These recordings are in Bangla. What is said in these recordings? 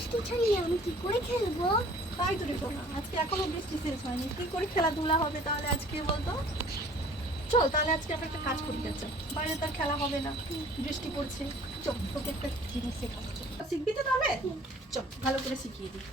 বৃষ্টি ছাড়িয়ে আমি কি করে খেলবো? তাই তো রেখো না, আজকে এখনো বৃষ্টি শেষ হয়নি, কি করে খেলাধুলা হবে তাহলে আজকে বলতো? চল তাহলে আজকে আমরা একটা কাজ করি, যাচ্ছ বাইরে তো আর খেলা হবে না, বৃষ্টি পড়ছে। চল তোকে একটা জিনিস শেখাবো, শিখবি তো তাহলে? চল ভালো করে শিখিয়ে দিই,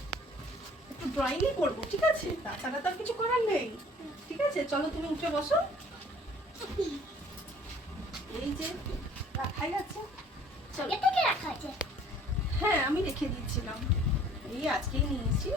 একটু ড্রয়িংই করবো, ঠিক আছে? তাছাড়া তো আর কিছু করার নেই, ঠিক আছে? চলো তুমি উঠে বসো। এই যে রাখাই আছে, চল। এটা কি রাখা আছে? হ্যাঁ আমি রেখে দিয়েছিলাম, এই আজকেই নিয়েছি।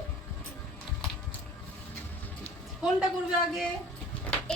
কোনটা করবে আগে?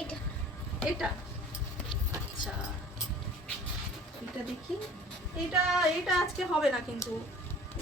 এটা। এটা? আচ্ছা এটা দেখি, এটা এটা আজকে হবে না, কিন্তু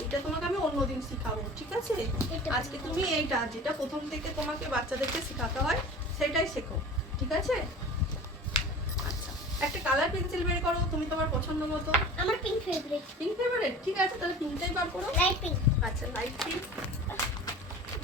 এটা তোমাকে আমি অন্যদিন শিখাবো, ঠিক আছে? আজকে তুমি এইটা যেটা প্রথম থেকে তোমাকে বাচ্চাদেরকে শেখাতে হয় সেটাই শেখো, ঠিক আছে? আচ্ছা একটা কালার পেন্সিল বের করো তুমি তোমার পছন্দ মতো। আমার পিঙ্ক ফেভারিট। Pink favourite? ঠিক আছে তাহলে পিঙ্কটাই বার করো। Light pink. আচ্ছা লাইট পিঙ্ক।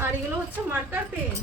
আর এগুলো হচ্ছে মার্কার পেন।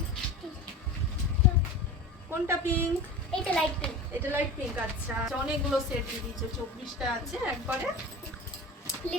কোনটা পিঙ্ক? এটা লাইট পিঙ্ক। এটা লাইট পিঙ্ক। আচ্ছা অনেকগুলো সেট দিয়ে দিয়েছো, 24টা আছে একবারে।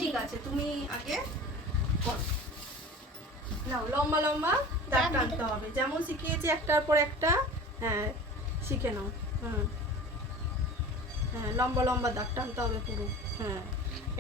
ঠিক আছে তুমি আগে করো। নাও লম্বা লম্বা দাগ টানতে হবে, যেমন শিখিয়েছি একটার পর একটা। হ্যাঁ শিখে নাও। হ্যাঁ লম্বা লম্বা দাগ টানতে হবে পুরো। হ্যাঁ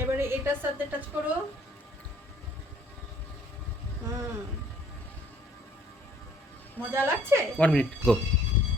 এবারে এটার সাথে টাচ করো। মজা লাগছে? 1 মিনিট গো।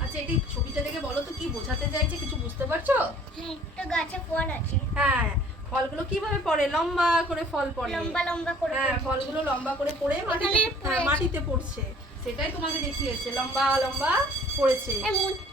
আচ্ছা এটি ছবিটা দেখে বলো তো কি বোঝাতে চাইছে, কিছু বুঝতে পারছো? হ্যাঁ একটা গাছে ফল আছে। হ্যাঁ ফলগুলো কিভাবে পড়ে? লম্বা করে ফল পড়ে। লম্বা লম্বা করে। হ্যাঁ ফলগুলো লম্বা করে পড়ে মাটিতে, হ্যাঁ মাটিতে পড়ছে, সেটাই তোমাকে দেখিয়েছে, লম্বা লম্বা পড়েছে।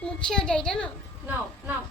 মুছেও যায় জানো? নাও নাও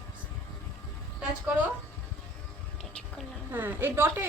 টাচ করো। টাচ করলাম। হ্যাঁ এই ডটে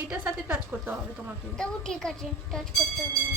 এইটার সাথে টাচ করতে হবে তোমাকে। তবু ঠিক আছে, টাচ করতে হবে না।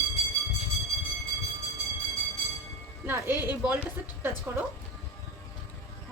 না এই বলটার সাথে টাচ করো।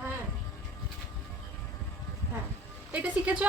হ্যাঁ হ্যাঁ এটা শিখেছো?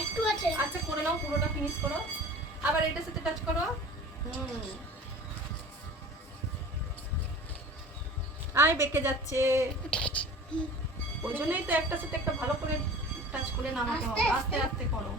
একটু আছে। আচ্ছা করে নাও, পুরোটা ফিনিশ করো। আবার এটার সাথে টাচ করো। আয় বেঁকে যাচ্ছে, ওই জন্যই তো একটার সাথে একটা ভালো করে টাচ করে নামাতে হবে, আস্তে আস্তে করো।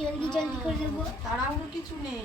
জলদি জলদি করে দেবো। তাড়াহুড়ো কিছু নেই,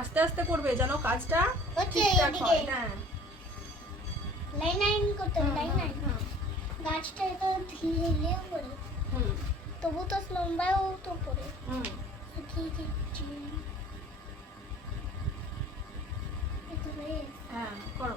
আস্তে আস্তে করবে যেন কাজটা ঠিকঠাক হয়। হ্যাঁ লাইন লাইন করতে হবে, লাইন লাইন। গাছটা তো ধীরে ধীরে পড়ে, তবু তো লম্বাও তো পড়ে। হ্যাঁ করো।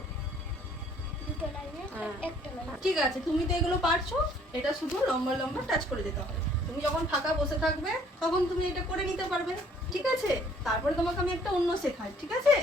দুটো লাইনে একটা লাইন। ঠিক আছে তুমি তো এগুলো পারছো, এটা শুধু লম্বা লম্বা টাচ করে দিতে হবে। তুমি যখন ফাঁকা বসে থাকবে তখন তুমি এটা করে নিতে পারবে, ঠিক আছে? তারপরে তোমাকে আমি একটা অন্য শেখাই, ঠিক আছে?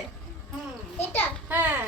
এটা? হ্যাঁ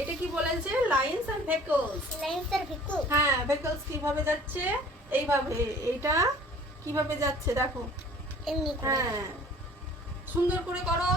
এটা কি বলেছে? লাইনস আর ভেহিকলস। লাইনস আর ভেহিকল। হ্যাঁ ভেহিকলস কিভাবে যাচ্ছে, এইভাবে। এইটা কিভাবে যাচ্ছে দেখো। এমনি করে। হ্যাঁ সুন্দর করে করো।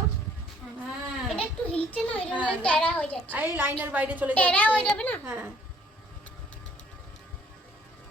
হ্যাঁ এটা একটু হিলছে না, এর জন্য টেরা হয়ে যাচ্ছে। এই লাইনের বাইরে চলে যাচ্ছে, টেরা হয়ে যাবে না? হ্যাঁ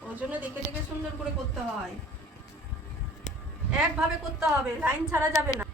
ওই জন্য দেখে দেখে সুন্দর করে করতে হয়, একভাবে করতে হবে, লাইন ছাড়া যাবে না।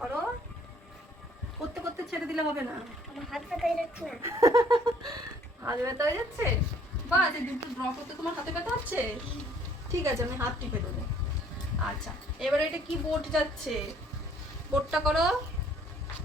করো, করতে করতে ছেড়ে দিলে হবে না। আমার হাত কাটাই যাচ্ছে না। হাত ব্যথা হয়ে যাচ্ছে? বাহ যে দুটো ড্র করতে তোমার হাতে ব্যথা হচ্ছে? ঠিক আছে আমি হাত টিপে দেবো। আচ্ছা এবারে এটা কি বোর্ড যাচ্ছে, বোর্ডটা করো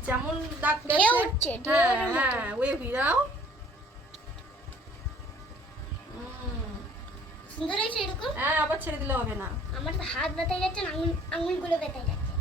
যেমন দাগ ঢেউ গেছে। উঠছে, হ্যাঁ ঢেউয়ের মতো। হ্যাঁ ওয়েভ দাও। সুন্দর হয়েছে এরকম? হ্যাঁ আবার ছেড়ে দিলে হবে না। আমার তো হাত ব্যথায় যাচ্ছে না, আঙুলগুলো ব্যথায় যাচ্ছে।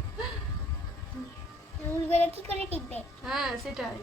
আঙুলগুলো কি করে টিপবে? হ্যাঁ সেটাই,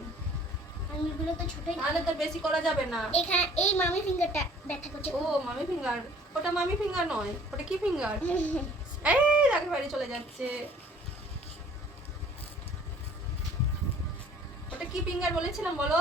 আঙুলগুলো তো ছোটই। তাহলে তো বেশি করা যাবে না। এখানে এই মামি ফিঙ্গারটা ব্যথা করছে। ও মামি ফিঙ্গার? ওটা মামি ফিঙ্গার নয়, ওটা কি ফিঙ্গার? এই দাগের বাইরে চলে যাচ্ছে। ওটা কি ফিঙ্গার বলেছিলাম বলো?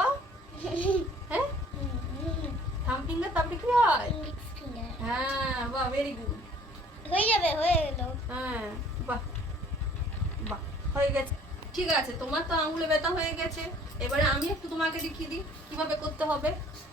হ্যাঁ থাম ফিঙ্গার, তারপরে কি হয়? Index finger. হ্যাঁ বাহ ভেরি গুড। হয়ে যাবে, হয়ে গেল। হ্যাঁ বাহ বাহ হয়ে গেছে। ঠিক আছে তোমার তো আঙুলে ব্যথা হয়ে গেছে, এবারে আমি একটু তোমাকে দেখিয়ে দিই কিভাবে করতে হবে,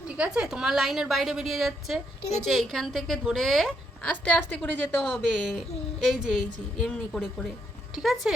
ঠিক আছে? তোমার লাইনের বাইরে বেরিয়ে যাচ্ছে, এই যে এইখান থেকে ধরে আস্তে আস্তে করে যেতে হবে, এই যে এমনি করে করে, ঠিক আছে?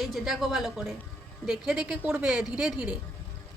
এই যে দেখো ভালো করে দেখে দেখে করবে, ধীরে ধীরে।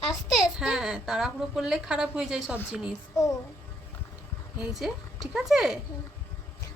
আস্তে আস্তে? হ্যাঁ তাড়াহুড়ো করলে খারাপ হয়ে যায় সব জিনিস। ও এই যে, ঠিক আছে?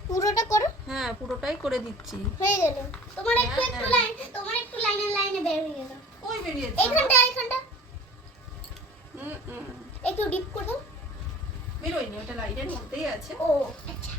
পুরোটা করো। হ্যাঁ, পুরোটাই করে দিচ্ছি। হয়ে গেল। তোমার একটু হ্যাঁ, একটু হ্যাঁ। লাইন, তোমার একটু লাইনে বের হয়ে গেল। ওই বেরিয়েছে। এইখানটা হুম। একটু ডিপ করে দাও। বেরোয়নি, ওটা লাইনের মধ্যেই আছে। ও আচ্ছা,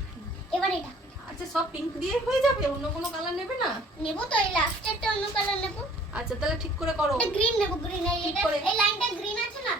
এবার এটা আচ্ছা, সব পিঙ্ক দিয়ে হয়ে যাবে? অন্য কোনো কালার নেবে না? নেব তো, এই লাস্টেরটা অন্য কালার নেব। আচ্ছা, তাহলে ঠিক করে করো। এটা গ্রিন নেব, গ্রিন। ঠিক এটা করে। এই লাইনটা গ্রিন আছে না?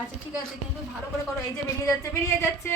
আচ্ছা, ঠিক আছে, কিন্তু ভালো করে করো। এই যে বেরিয়ে যাচ্ছে।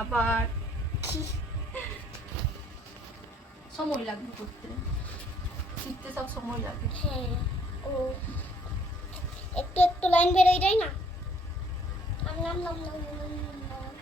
আবার সময় লাগবে করতে, শিখতে সব সময় লাগে। হ্যাঁ, ও একটু একটু লাইন বেরোয় যায় না? নাম নাম নাম নাম নাম নাম।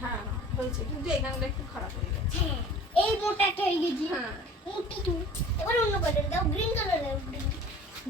হ্যাঁ, হয়েছে, কিন্তু এখানটা একটু খারাপ হয়ে গেছে। হ্যাঁ, এই মোটাটা হয়ে গেছে। হ্যাঁ, মোটি তো। এবার অন্য কালার দাও, গ্রিন কালার দাও, গ্রিন।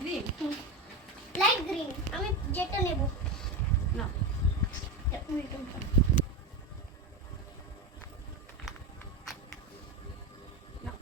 Green light green. আমি যেটা নেব। না, না।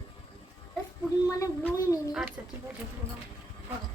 পুডিং মানে ব্লুই নিনি। আচ্ছা, ঠিক আছে, blue নাও। করো।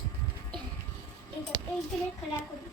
এই দিকে খড়া করি।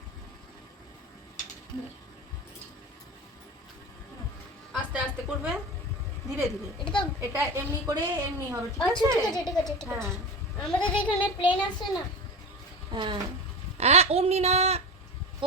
আস্তে আস্তে করবে, ধীরে ধীরে। এটা তো এটা এমনি করে এমনি হবে, ঠিক আচ্ছা, আছে? ঠিক আছে, ঠিক আছে, ঠিক আছে। হ্যাঁ, আমাদের এখানে প্লেন আছে না? হ্যাঁ। অমনি না,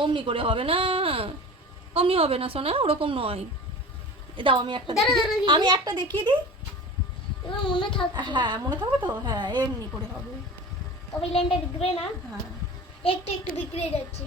অমনি করে হবে না, অমনি হবে না সোনা, ওরকম নয়। দাও, আমি একটা দাঁড়া, দেখিয়ে দাঁড়া, দিই। দিদি। আমি একটা দেখিয়ে দিই। এবার মনে থাকবে। হ্যাঁ, মনে থাকবে তো? হ্যাঁ, এমনি করে হবে। তবে লাইনটা বিগড়ে না, হ্যাঁ, একটু একটু বিগড়ে যাচ্ছে।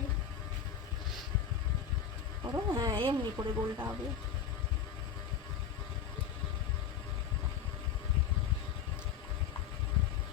করো। হ্যাঁ, এমনি করে গোলটা হবে।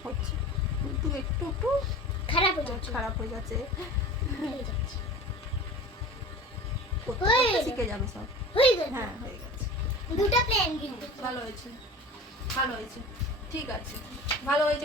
হচ্ছে, কিন্তু একটু একটু খারাপ হয়ে যাচ্ছে। খারাপ হয়ে যাচ্ছে। হয়ে যাচ্ছে। করতে হয়ে করতে গেছে। শিখে যাবে সব। হয়ে গেছে। হ্যাঁ, হয়ে গেছে। দুটো প্লেন কিন্তু। ভালো হয়েছে, ভালো হয়েছে, ঠিক আছে, ভালো হয়েছে।